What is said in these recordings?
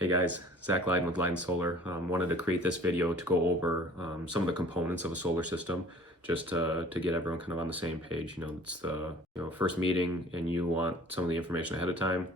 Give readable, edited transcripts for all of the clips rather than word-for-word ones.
Hey guys, Zach Lydon with Lydon Solar. Wanted to create this video to go over some of the components of a solar system, just to get everyone kind of on the same page. It's the first meeting, and you want some of the information ahead of time.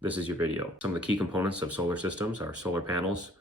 This is your video. Some of the key components of solar systems are solar panels,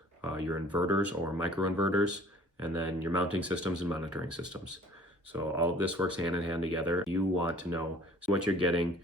your inverters or microinverters, and then your mounting systems and monitoring systems. So all of this works hand in hand together. You want to know what you're getting.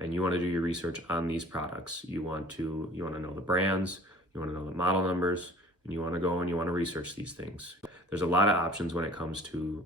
And you want to do your research on these products. You want to know the brands, you want to know the model numbers, and you want to go and you want to research these things. There's a lot of options when it comes to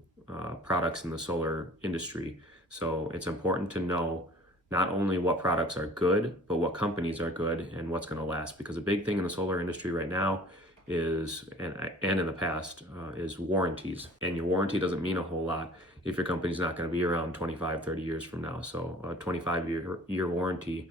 products in the solar industry. So it's important to know not only what products are good, but what companies are good and what's going to last. Because a big thing in the solar industry right now is, and in the past, is warranties. And your warranty doesn't mean a whole lot if your company's not going to be around 25, 30 years from now. So a 25-year warranty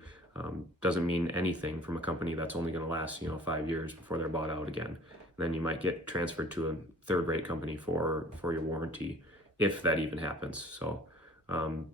doesn't mean anything from a company that's only going to last 5 years before they're bought out again. Then you might get transferred to a third-rate company for your warranty, if that even happens. So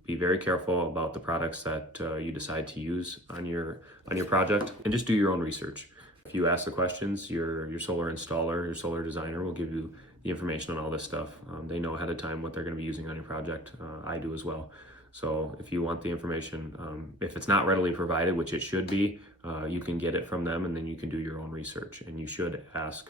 be very careful about the products that you decide to use on your project, and just do your own research. If you ask the questions, your solar installer, your solar designer will give you the information on all this stuff. They know ahead of time what they're going to be using on your project. I do as well. So if you want the information, if it's not readily provided, which it should be, you can get it from them, and then you can do your own research. And you should ask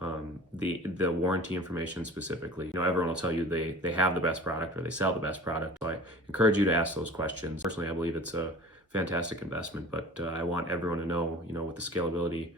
the warranty information specifically. Everyone will tell you they have the best product or they sell the best product. So I encourage you to ask those questions. Personally, I believe it's a fantastic investment, but I want everyone to know, with the scalability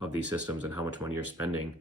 of these systems and how much money you're spending,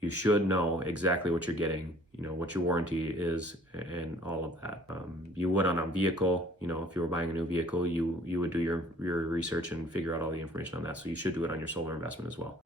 you should know exactly what you're getting, what your warranty is, and all of that. You would on a vehicle, if you were buying a new vehicle, you would do your research and figure out all the information on that. So you should do it on your solar investment as well.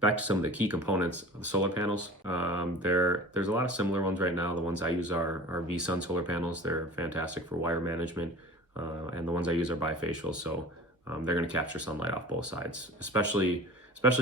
Back to some of the key components of the solar panels. There's a lot of similar ones right now. The ones I use are V-Sun solar panels. They're fantastic for wire management. And the ones I use are bifacial, so they're going to capture sunlight off both sides. Especially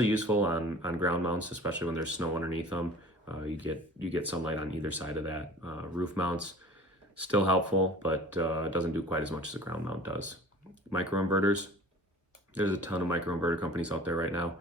useful on ground mounts, especially when there's snow underneath them. You get sunlight on either side of that. Roof mounts, still helpful, but it doesn't do quite as much as a ground mount does. Microinverters, there's a ton of microinverter companies out there right now.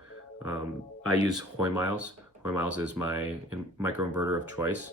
I use Hoymiles. Hoymiles is my microinverter of choice,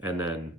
and then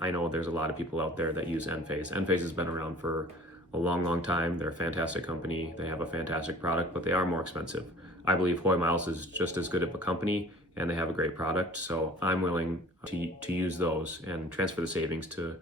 I know there's a lot of people out there that use Enphase. Enphase has been around for a long time. They're a fantastic company. They have a fantastic product, but they are more expensive. I believe Hoymiles is just as good of a company, and they have a great product. So I'm willing to use those and transfer the savings to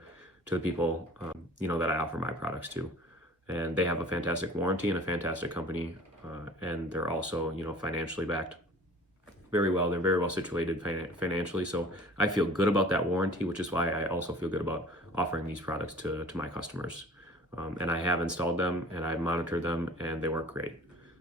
the people that I offer my products to. And they have a fantastic warranty and a fantastic company, and they're also financially backed very well. They're very well situated financially. So I feel good about that warranty, which is why I also feel good about offering these products to my customers. And I have installed them and I monitor them, and they work great.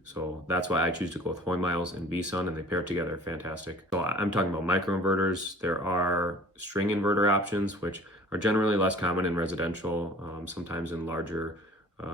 So that's why I choose to go with Hoymiles and V-Sun, and they pair together fantastic. So I'm talking about microinverters. There are string inverter options, which are generally less common in residential. Sometimes in larger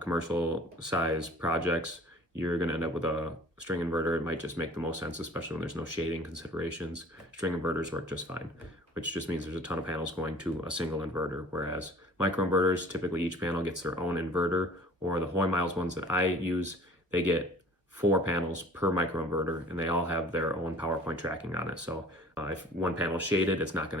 commercial size projects, you're going to end up with a string inverter. It might just make the most sense, especially when there's no shading considerations. String inverters work just fine, which just means there's a ton of panels going to a single inverter, whereas microinverters, typically each panel gets their own inverter, or the Hoymiles ones that I use, they get 4 panels per microinverter, and they all have their own PowerPoint tracking on it. So if one panel is shaded, it's not going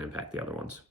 to impact the other ones.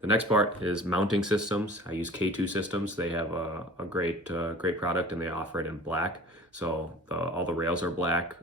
The next part is mounting systems. I use K2 systems. They have a great product, and they offer it in black. So all the rails are black,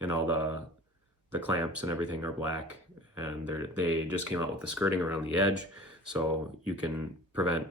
and all the clamps and everything are black. And they just came out with the skirting around the edge, so you can prevent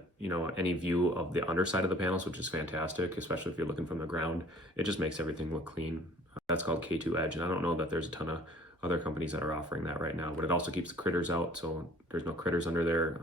any view of the underside of the panels, which is fantastic, especially if you're looking from the ground. It just makes everything look clean. That's called K2 Edge, and I don't know that there's a ton of other companies that are offering that right now, but it also keeps the critters out, so there's no critters under there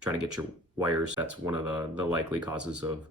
trying to get your wires. That's one of the likely causes of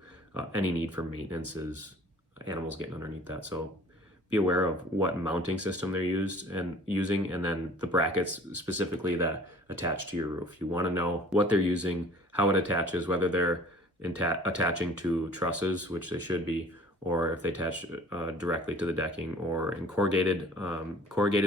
any need for maintenance, is animals getting underneath that. So be aware of what mounting system they're using, and then the brackets specifically that attach to your roof. You want to know what they're using, how it attaches, whether they're attaching to trusses, which they should be, or if they attach directly to the decking, or in corrugated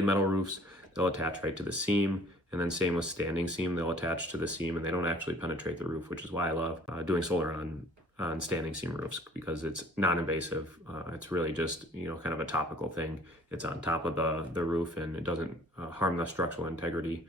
metal roofs, they'll attach right to the seam. And then same with standing seam, they'll attach to the seam and they don't actually penetrate the roof, which is why I love doing solar on on standing seam roofs because it's non-invasive. It's really just, kind of a topical thing. It's on top of the roof and it doesn't harm the structural integrity.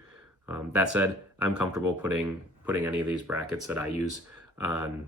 That said, I'm comfortable putting any of these brackets that I use on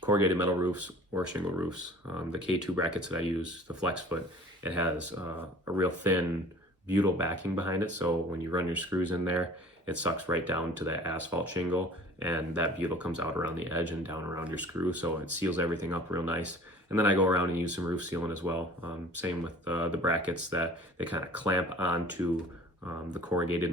corrugated metal roofs or shingle roofs. The K2 brackets that I use, the flex foot, it has a real thin butyl backing behind it. So when you run your screws in there, it sucks right down to that asphalt shingle, and that butyl comes out around the edge and down around your screw. So it seals everything up real nice. And then I go around and use some roof sealant as well. Same with the brackets that they kind of clamp onto the corrugated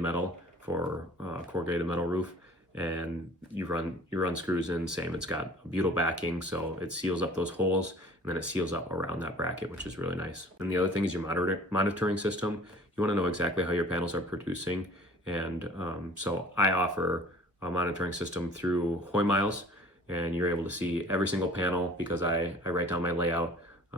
metal for corrugated metal roof. And you run screws in, same, it's got a butyl backing, so it seals up those holes, and then it seals up around that bracket, which is really nice. And the other thing is your monitoring system. You want to know exactly how your panels are producing, and so I offer a monitoring system through Hoy Miles, and you're able to see every single panel because I write down my layout.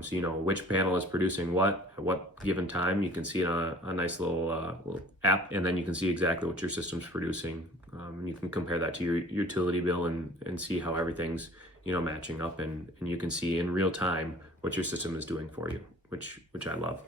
So you know which panel is producing what at what given time. You can see it on a nice little app, and then you can see exactly what your system's producing. And you can compare that to your utility bill and see how everything's matching up, and you can see in real time what your system is doing for you, which I love.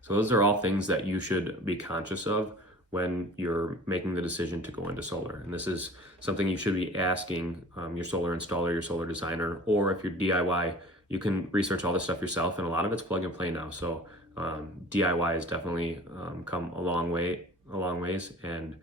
So those are all things that you should be conscious of when you're making the decision to go into solar. And this is something you should be asking your solar installer, your solar designer, or if you're DIY, you can research all this stuff yourself, and a lot of it's plug and play now. So DIY has definitely come a long ways, and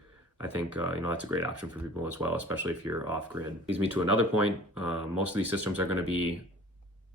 I think that's a great option for people as well, especially if you're off grid. Leads me to another point. Most of these systems are going to be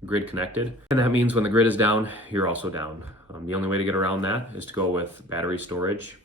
grid connected, and that means when the grid is down, you're also down. The only way to get around that is to go with battery storage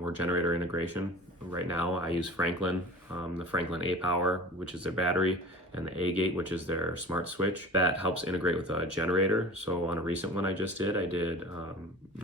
or generator integration. Right now I use Franklin, the Franklin A Power, which is their battery, and the A Gate, which is their smart switch. That helps integrate with a generator. So on a recent one I did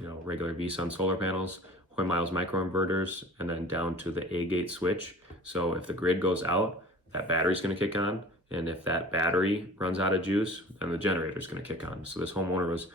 regular V-Sun solar panels, Hoy Miles microinverters, and then down to the A Gate switch. So if the grid goes out, that battery's going to kick on, and if that battery runs out of juice, then the generator's going to kick on. So this homeowner was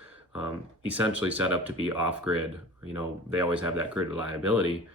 essentially set up to be off grid. They always have that grid reliability.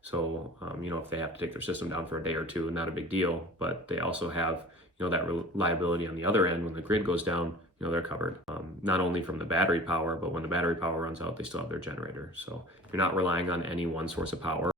So, if they have to take their system down for a day or two, not a big deal, but they also have, that reliability on the other end. When the grid goes down, they're covered, not only from the battery power, but when the battery power runs out, they still have their generator. So you're not relying on any one source of power.